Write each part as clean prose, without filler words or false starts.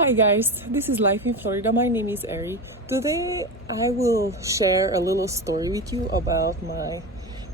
Hi guys, this is Life in Florida. My name is Eri. Today I will share a little story with you about my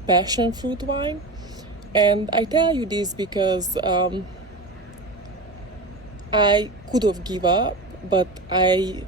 passion fruit wine. And I tell you this because I could have given up, but I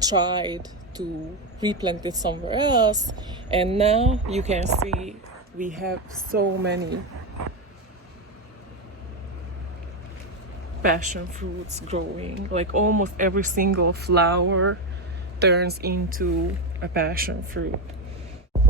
tried to replant it somewhere else, and now you can see we have so many passion fruits growing. Like almost every single flower turns into a passion fruit.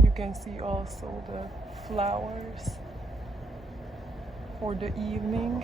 You can see also the flowers for the evening.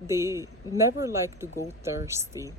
They never like to go thirsty.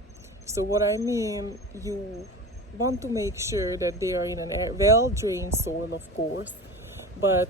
So what I mean, you want to make sure that they are in a well-drained soil, of course, but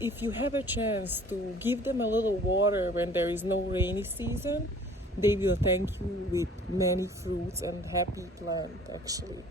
if you have a chance to give them a little water when there is no rainy season, they will thank you with many fruits and happy plant actually.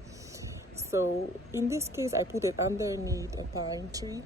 So in this case, I put it underneath a pine tree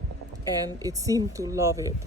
and it seemed to love it.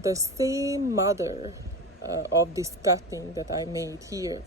The same mother of this cutting that I made here,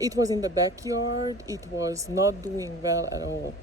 it was in the backyard. It was not doing well at all.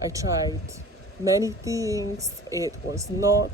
I tried many things. It was not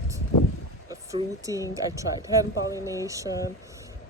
fruiting. I tried hand pollination.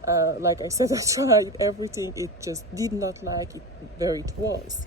Like I said, I tried everything. It just did not like it where it was.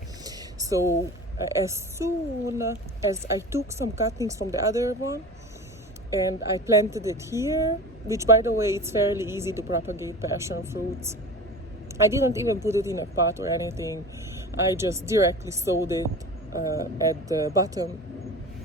So as soon as I took some cuttings from the other one and I planted it here, which by the way, it's fairly easy to propagate passion fruits. I didn't even put it in a pot or anything. I just directly sowed it at the bottom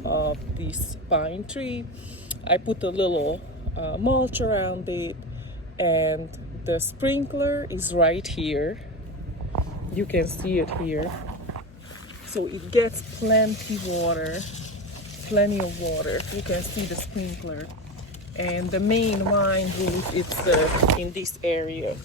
of this pine tree. I put a little mulch around it, and the sprinkler is right here. You can see it here. So it gets plenty of water. You can see the sprinkler. And the main wine booth, it's in this area.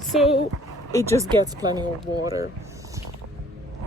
So it just gets plenty of water.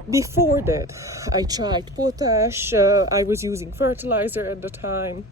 Before that, I tried potash. I was using fertilizer at the time.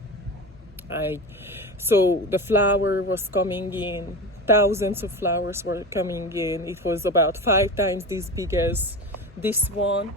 So the flower was coming in. Thousands of flowers were coming in. It was about 5 times this big as this one.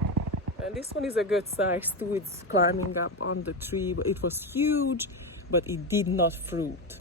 And this one is a good size too. It's climbing up on the tree. It was huge, but it did not fruit.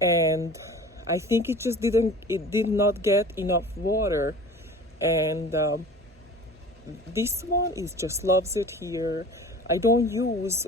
And I think it did not get enough water. And this one just loves it here. I don't use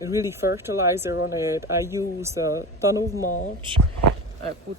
really fertilizer on it. I use a ton of mulch. I put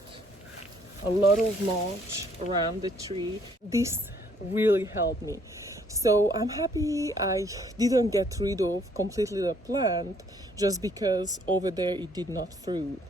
a lot of mulch around the tree. This really helped me. So I'm happy I didn't get rid of completely the plant just because over there it did not fruit.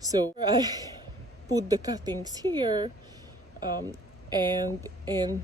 So I put the cuttings here, and in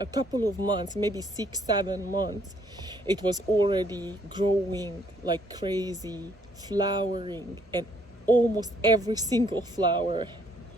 a couple of months, maybe 6-7 months, it was already growing like crazy, flowering, and almost every single flower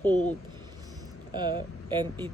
hold, and it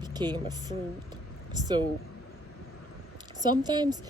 became a fruit. So sometimes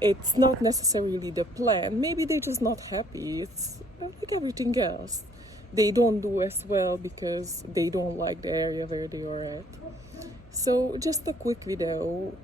it's not necessarily the plant. Maybe they're just not happy. It's like everything else. They don't do as well because they don't like the area where they are at. So just a quick video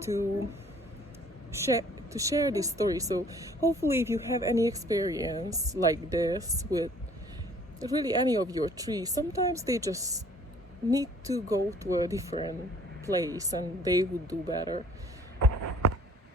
to share this story. So hopefully if you have any experience like this with really any of your trees, sometimes they just need to go to a different place and they would do better.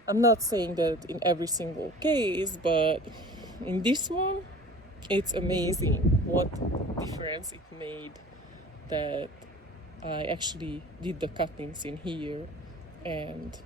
I'm not saying that in every single case, but in this one, it's amazing what difference it made that I actually did the cuttings in here, and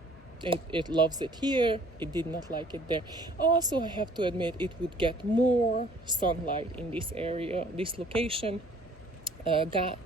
it loves it here. It did not like it there. Also, I have to admit it would get more sunlight in this area. This location got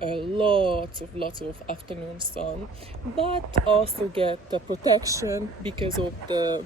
lots of afternoon sun, but also get the protection because of the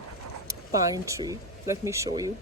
pine tree. Let me show you.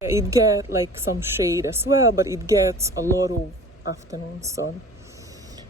It gets like some shade as well, but it gets a lot of afternoon sun.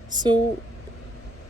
So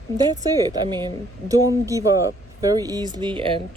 that's it. I mean, don't give up very easily and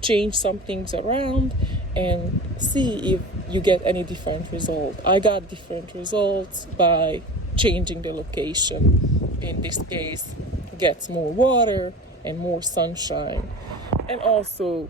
change some things around and see if you get any different result. I got different results by changing the location. In this case, gets more water and more sunshine. And also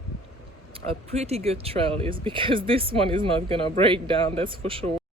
a pretty good trellis, because this one is not gonna break down, that's for sure.